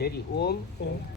फेरि ओम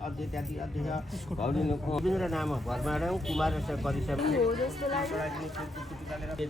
अध्यत्यादि अध्यक्ष भौलिनु विभिन्न नाम भरमाडम कुमार परिसर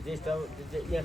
ज्येष्ठ यहाँ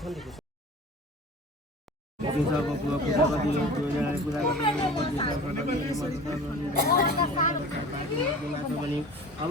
अब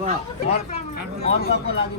अर्काको लागि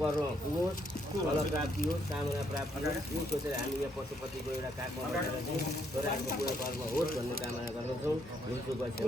पर्व होस् फल प्राप्ति होस् कामना प्राप्ति होस् यो सोचेर हामी यहाँ पशुपतिको एउटा काखमा बसेर चाहिँ छोराहरूको पुरा कर्म होस् भन्ने कामना गर्दछौँ। हिउँदो बसेर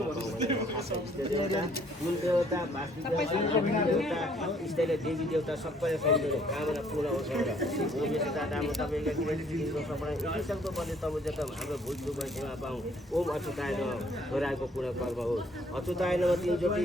कुल देवता वास्तु देवता स्थलीय देवी देवता सबैले सम्झेर कामना पूर्ण होस् भनेर ओम यस्ता दाम तपाईँको सपना यतिसक्दो पर्ने तब जता हाम्रो भुल चुक सेवा पाऊँ। ओम अच्युताय नमः छोराहरूको पुरा कर्म होस्। अच्युताय नमः तीनचोटि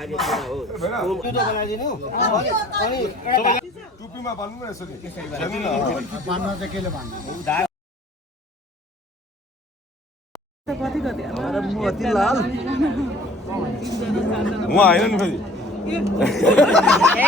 आर्य पूरा होस्। ओम बनाइदिनु टुपीमा भन्नु न यसरी भन्न चाहिँ केले भन्नु उहाँ होइन नि फेरि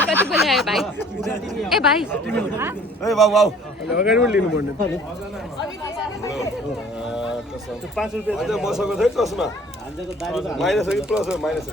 कति बोले भाइ ए भाइ ए बाबु बाबु अगाडि पनि लिनु पर्ने मसँग चाहिँ चस्मा माइनस हो कि प्लस हो माइनस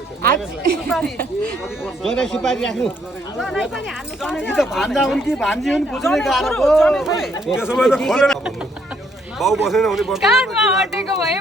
सुपारी राख्नु भान्जा हुन् कि भान्जी हुन् बुझ्नै गाह्रो त्यसो भए त खोलेर बाउ बसेन हुने पर्छ अटेको भए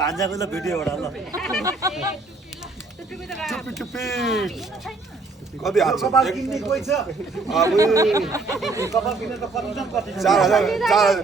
भान्जाको ल भिडियो एउटा ल टुप्पी टुप्पी कति हाल्छ कपाल किन्ने कोही छ कपाल किन्ने त कति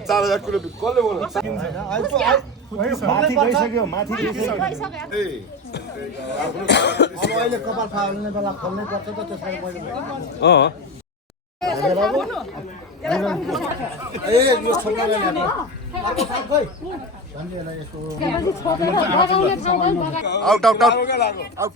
4,000 किलो कसले बोल्नु माथि गइसक्यो माथि गइसक्यो अब अहिले कपाल फाल्ने बेला खोल्नै पर्छ त त्यसलाई मैले यो छोराले आउट आउट आउट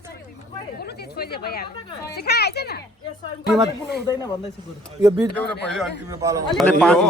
यो बिट पानी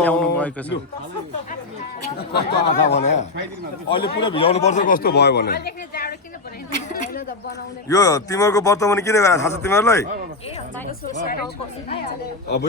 ल्याउनु भएको छ कस्तो आँखा भने अहिले पुरा भिजाउनु पर्छ कस्तो भयो भने यो तिमीहरूको वर्तमान किन गएर थाहा छ तिमीहरूलाई अब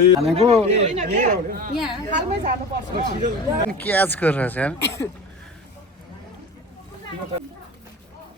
क्याच गरेर चाहिँ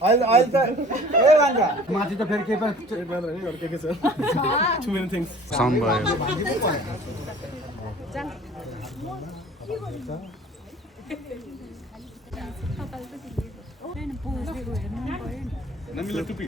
अहिले त ए भान्जा माथि त फेरि के के छ टु मेनी थिंग्स साउन्ड भयो नमिले टुपी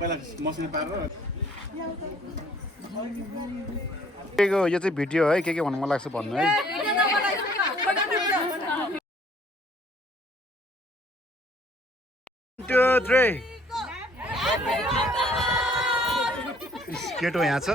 पहिला मसिन पारेर यो चाहिँ भिडियो है के भन्नु मन लाग्छ भन्नु है केटो यहाँ छ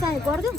चाहिँ गर्दै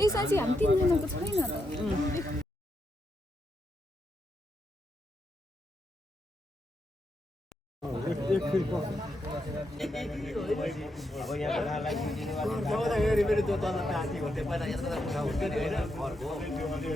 ए साँच्ची हामी 3 जनाको छैन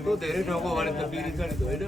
त धेरै ठाउँको भने त बिरी चढी होइन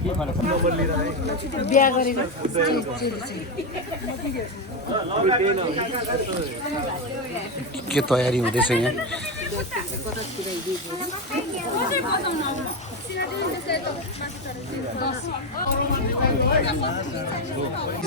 बिहा गरेर के तयारी हुँदैछ यहाँ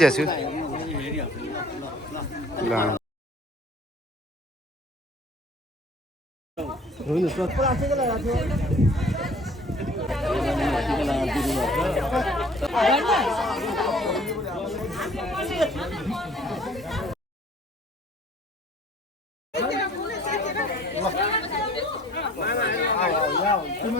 जाछु ल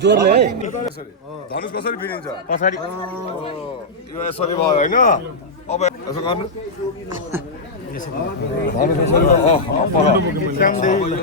जोरले है धनुष कसरी फिरिन्छ पछाडि यो यसरी भयो होइन अब यसो गर्नु धनुष यसरी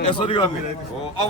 यसरी गर्ने हो अब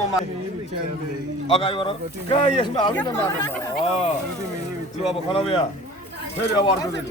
अगाडि गर कहाँ यसमा हाल्नु न मार्नु अब खनाबिया फेरि अब अर्को दिन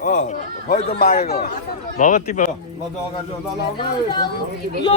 खै त मागेको भगवती ल अगाडि ल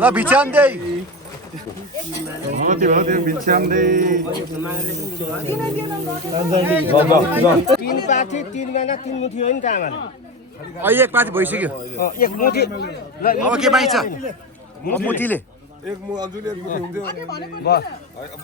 ल बिचान दे भगवती भगवती बिछ्याम दे 3 पाथी 3 महिना 3 मुठी हो नि त आमाले अहिले एक पाथी भइसक्यो एक मुठी अब के पाइन्छ मुठीले एक अझुले एक मुठी हुन्थ्यो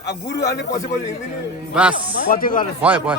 अब गुरु अनि पछि हिँड्ने बस कति गर्नु भयो भयो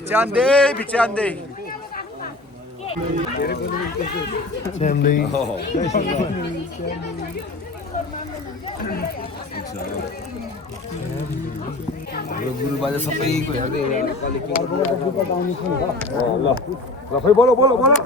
बिचान दे गुरु बाजे सबैको हेर्दै ल खै बोलो बोलो बोलो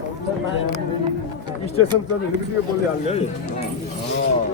स्टेसन चाहिँ हिँड्दै बोलिहाल्ने है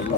ल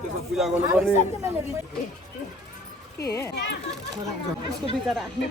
त्यसको पूजा गर्नुपर्ने के उसको विचार आफ्नै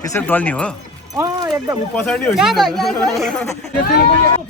त्यसरी डल्ने हो एकदम पछाडि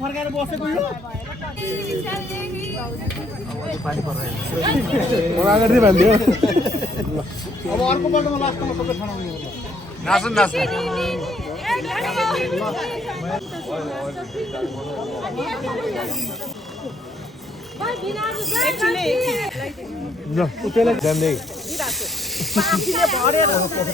फर्काएर बसेको यो अगाडि भन्दियो अब अर्को पल्टमा लास्टमा सबै खनाउनु नाच्नु नाच्नु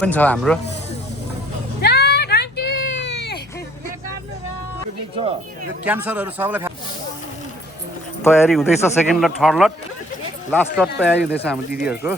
पनि छ हाम्रो क्यान्सरहरू सबैलाई तयारी हुँदैछ second lot third lot last lot तयारी हुँदैछ हाम्रो दिदीहरूको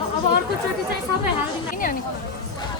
अब अर्कोचोटि चाहिँ सबै हालिदिनु नि अनि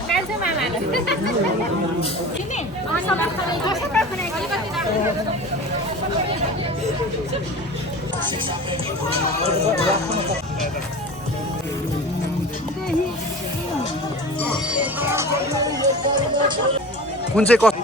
कान्छ मामाले कुन चाहिँ कस्तो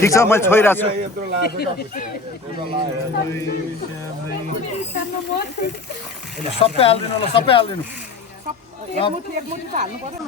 ठिक छ मैले छोइरहेको छु सबै हालिदिनु ल सबै हालिदिनु एक मुठी त हाल्नु पर्दैन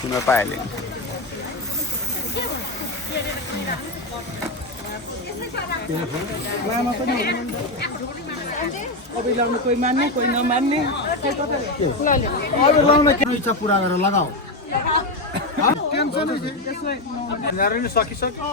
तिमीलाई पाइहाल्यो लामा पनि अब लाउनु कोही मान्ने कोही नमान्ने अरू लाउन के इच्छा पुरा गरेर लगाऊ टेन्सन त्यसलाई सकिसक्यो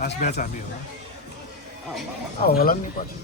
लास्ट म्याच हामी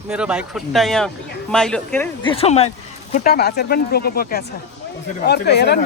मेरो भाइ खुट्टा यहाँ माइलो के अरे जेठो माइलो खुट्टा भाँचेर पनि डोको बोका छ अर्को हेर न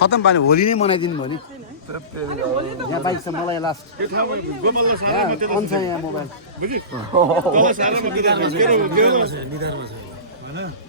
खतम पानी होली नै मनाइदिनु भयो नि यहाँ बाइक छ मलाई लास्ट अन्छ यहाँ मोबाइल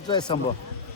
जय शम्भ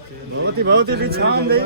भवती बिछाउँदै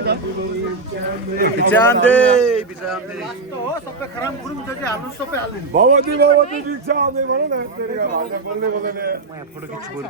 हो सबै खराम खुरुम छ कि हाम्रो सबै हाल्दिनु भगवती दीक्षा आउँदै भन न तेरिका भाषा बोल्ने बोल्ने फोटो खिच्छु बरु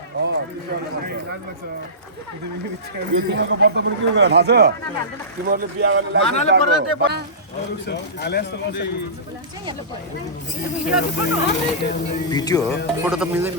तिमीहरूको बर्तपुर के कुरा थाहा छ तिमीहरूले बिहा गर्ने भिडियो हो फोटो त मिल्दैन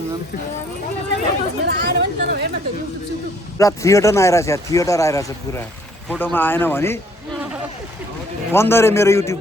पुरा थिएटर आइरहेछ थिएटर आइरहेछ पुरा फोटोमा आएन भने बन्द रे मेरो युट्युब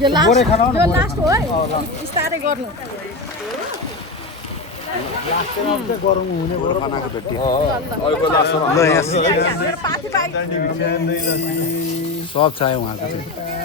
यो लास्ट हो है बिस्तारै गर्नु गरौँ हुने खानाको भेटी अहिलेको लास्टमा ल यहाँ सब छ उहाँको चाहिँ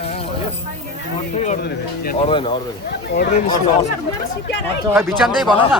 अर्दैन खै भिचाउँदै भन न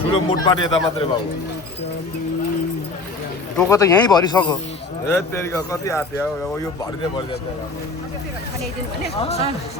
ठुलो मोटपाटी यता मात्रै बाबु टोको त यहीँ भरिसक्यो ए तेरिका कति हात अब यो भरिँदै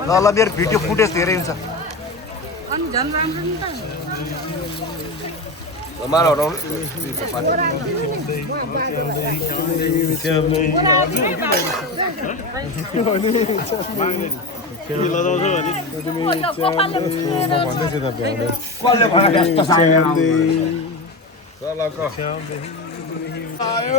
ल ल मेरो भिडियो फुटेज धेरै हुन्छ मार हटाउनु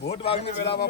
भोट माग्ने बेलामा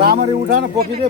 रामरी उठान पोकिँदै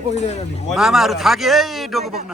मामाहरू थाके है डोको बोक्न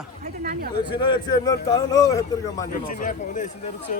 एकछिन तान हो यत्रोको मान्छे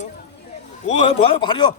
ओ भयो फाल्यो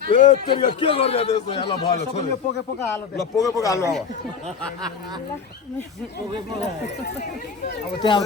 ए तेरिका के गर्ने त्यस्तो यहाँ ल भयो छोड्यो पोके हाल ल पोके हाल्नु अब त्यहाँ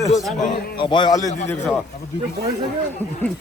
अब भयो अलि दिएको छ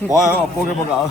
भयो पोके हाल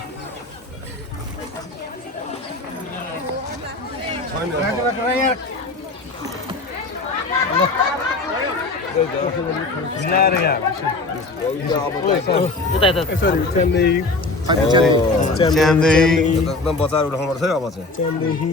एकदम बचाएर उठाउनु पर्छ है अब चाहिँ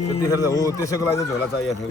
त्यतिखेर त हो त्यसैको लागि चाहिँ झोला चाहिएको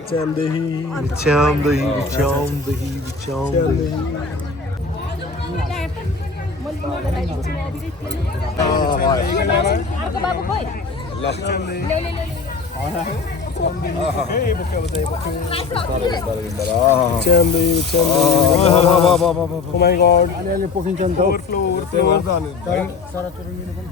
अलिअलि पोखिन्छ नि त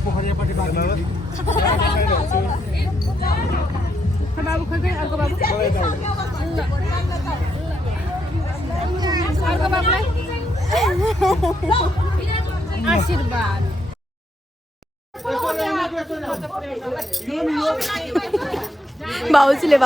पोखरीपट्टि बाबु खोइ अर्को बाबु अर्को बाबुलाई आशीर्वाद भाउजूले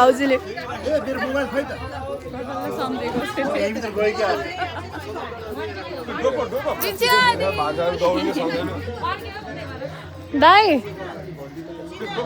दाइ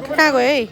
कहाँ गयो है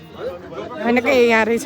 होइन कहीँ यहाँ रहेछ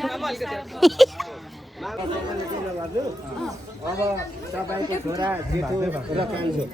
अब तपाईँको छोरा जेठो र कान्छो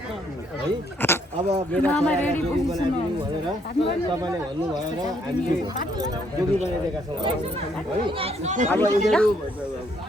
है अब बेला जोगी बनाइदिनु भनेर तपाईँले भन्नुभयो र हामीले जोगी बनाइदिएका छौँ है अब यिनीहरू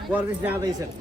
परदेश जाँदैछन्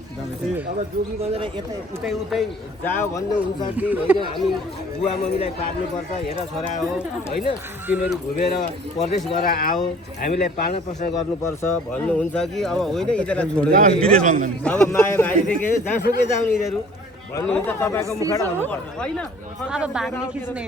अब जोगी बनेर उतै जाओ भन्नुहुन्छ कि होइन हामी बुवा मम्मीलाई पाल्नुपर्छ हेर छोरा हो होइन तिमीहरू घुमेर परदेश गएर आऊ हामीलाई पाल्न पोषण गर्नुपर्छ भन्नुहुन्छ कि अब होइन यिनीहरूलाई छोडेर अब माया मारिदेखि जहाँसुकै जाउँ यिनीहरू भन्नुहुन्छ तपाईँको मुखबाट भन्नुपर्छ होइन अब भाग्ने खिच्ने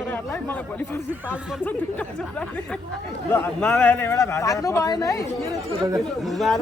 ल मामाले एउटा भाग्नु भएन है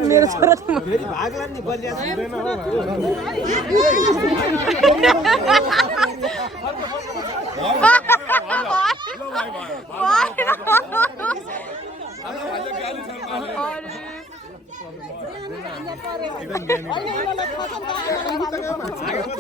मेरो छोरा फेरि भाग्ला नि बलिया हुँदैन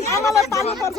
आमालाई पाल्नुपर्छ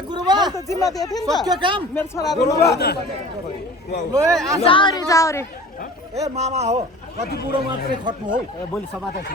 गुरुबा त जिम्मा दिए थिए नि सक्यो काम मेरो छोरा जाऊ रे ए मामा हो कति बुढो मात्रै खट्नु हौ भोलि समाचार छ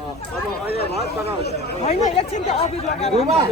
अब अहिले घर बनाउँछ होइन एकछिन त अबिर लगाएर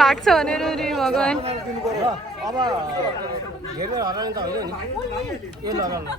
भाग्छ भनेर रे भगवान् अब धेरै हराउने त होइन नि यो लगाउनु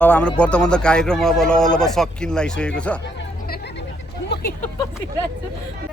अब हाम्रो वर्तमान कार्यक्रम अब अब सकिन लागिसकेको छ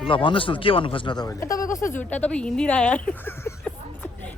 ल भन्नुहोस् न के भन्नु खोज्नु तपाईँले तपाईँ कस्तो झुट्टा तपाईँ हिँडिरह यार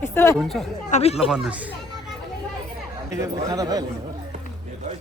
यस्तो हुन्छ ल भन्नुहोस्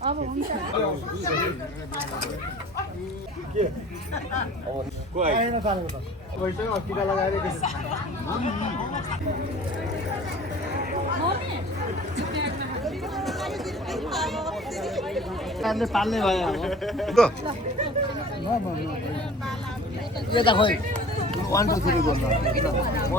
अब हुन्छ आएन थालेको त भइसक्यो टिका लगाएर पाल्ने भयो यता खोइ 1 2 3 गर्नु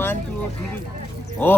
1 2 3 हो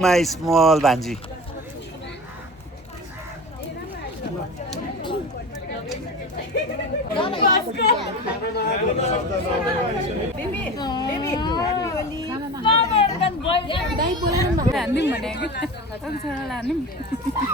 माई स्मल भान्जी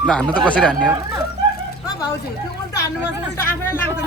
ल हान्नु त कसरी हान्ने हो भाउजू त्यो उल्टा हान्नुपर्छ उल्टा आफैलाई लाग्दैन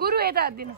गुरु यता दिनु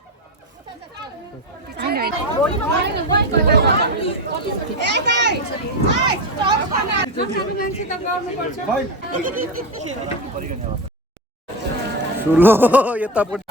ठुलो यतापट्टि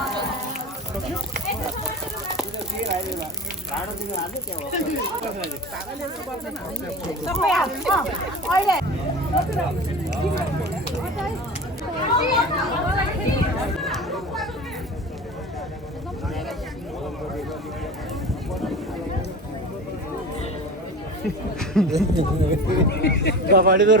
गफाडी दर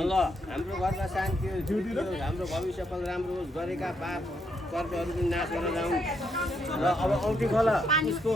ल हाम्रो घरमा शान्ति होस् हाम्रो भविष्य पनि राम्रो होस् गरेका पाप कर्महरू पनि नाश गरेर जाउँ र अब औँठी खोला उसको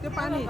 त्यो पानी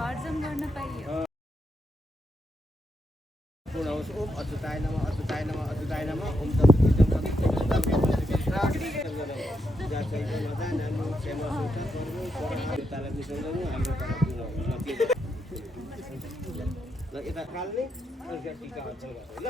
पूर्ण होस् ओम अच्युताय नमः अच्युताय नमः अच्युताय नमः ओम तत्सदितं ल यता काल्ने टिका हुन्छ ल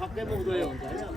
हक्कै मुख गयो हुन्छ होइन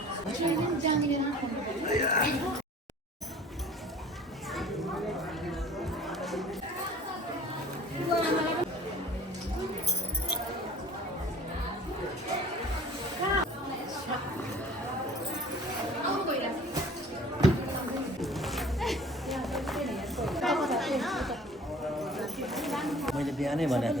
मैले बिहानै भनेको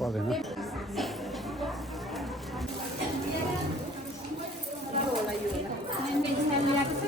पर्दैन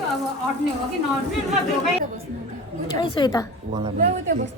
अब अट्ने हो कि नअट्ने यसो यता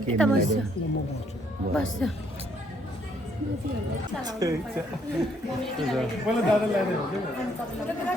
यता बस्छु बस्छु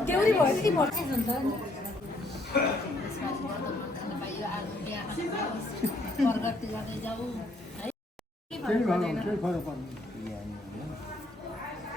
देउरी भयो कि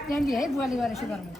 त्यहाँदेखि है बुवाले गरेर सुगरमा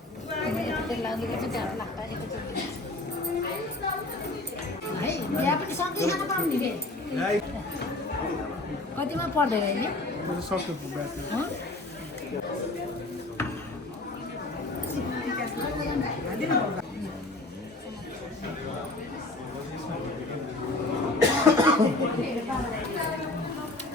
तेल लाग्ने गर्छ त्यहाँ लाग्दा है बिहा पनि सँगै खानु पाउने रे कतिमा पर्दैन अहिले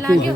लाग्यो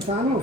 सानो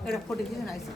एउटा फोटो खिच्न आइस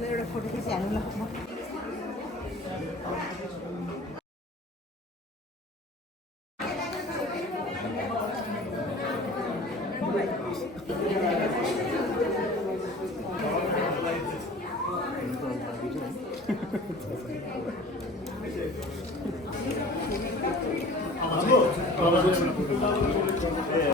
एउटा फोटो खिचिहाल्नु ल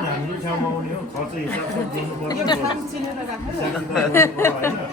हाम्रो ठाउँमा आउने हो खर्च हिसाबले दिनुपर्छ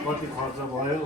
कति खर्च भयो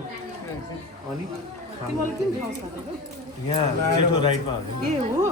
अनि यहाँ जेठो राइटमा के हो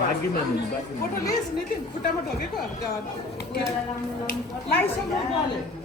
भाग्यमा फोटो लिएस नितिन खुट्टामा ढोकेको लाइसक्नु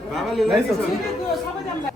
बाबाले सबैजना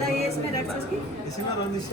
ला यसमै राख्छस् कि यसैमा रहन्छ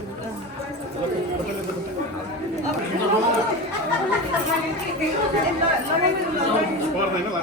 पर्दैन ला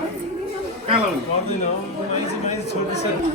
कहाँ लाउनु पर्दैन मान्छे मान्छे छोडिसक्यो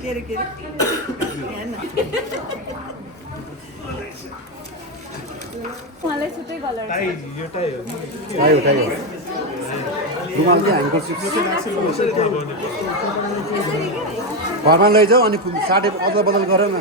के रे मलाई छुट्टै कलर टाई यो टाई हो टाई हो रुमाल चाहिँ ह्याङ्कर घरमा लैजाऊ अनि साटे अदल बदल गर न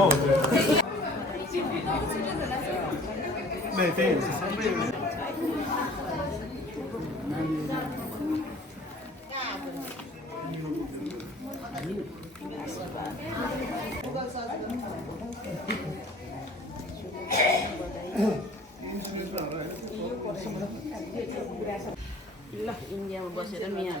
ल इन्डियामा बसेर पनि यहाँ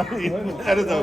अरे जाऊ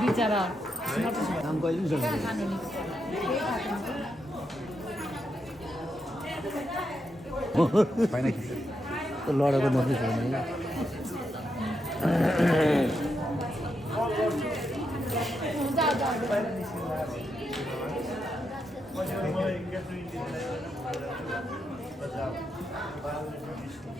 बिचरा लडेको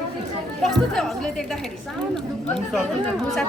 नक्की छैन कस्तो थियो हजुरले देख्दाखेरि मुसा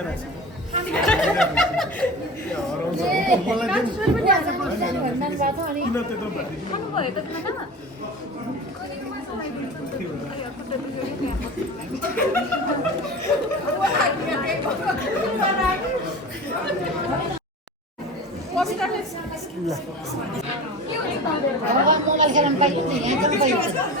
मोबाइल खेल्न पाइन्छ यहाँ चाहिँ पाइन्छ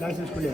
लाइसेन्स खुल्यो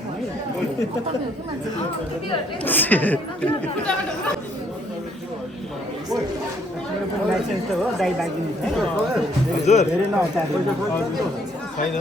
लाइसेन्स त हो गाई बाइक हजुर धेरै नहुँदा छैन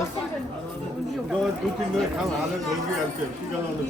दुई तिन दिन खाऊ हालेर भइहाल्छ टिका लाउनु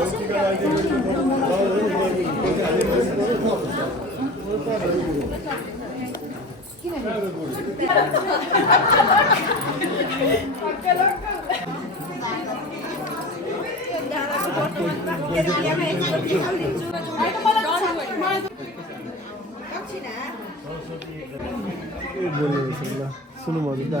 सुन्नु मजा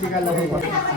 टिका लगाउनु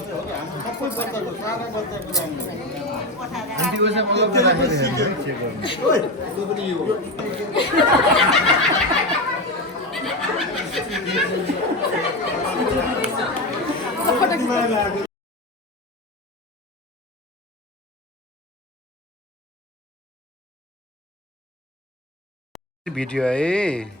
भिडियो है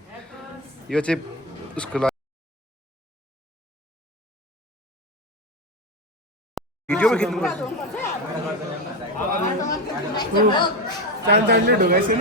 यो चाहिँ उसको लागि भिडियोमा खिच्नु चाँदले ढोगाइसेन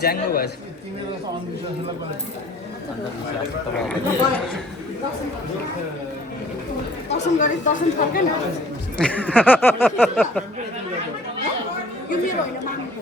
ज्याङ्गो भएछ दर्शन गरे दर्शन फर्केन यो मेरो होइन माग्नुको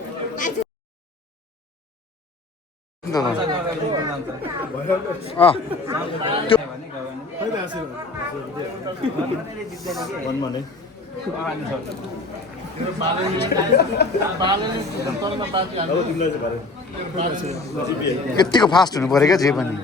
यतिको फास्ट हुनु पऱ्यो क्या जे पनि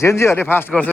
जेनजीहरूले फास्ट गर्छ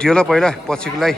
ढिलो पहिला पछिकोलाई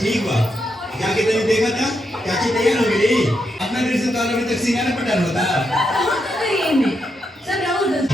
ठीक बा जाके तभी देखा था चाची तैयार हो गई अपना घर से ताला में तक सिंगारा पटान होता सब राहुल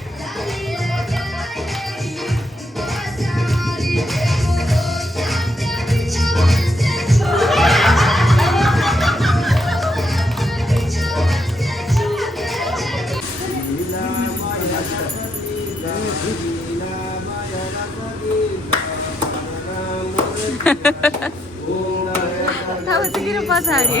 थाहा चाहिँ किन पछाडि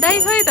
दाइ खोइ त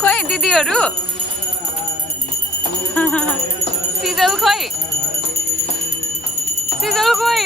खोइ दिदीहरू सिजल खोइ सिजल खोइ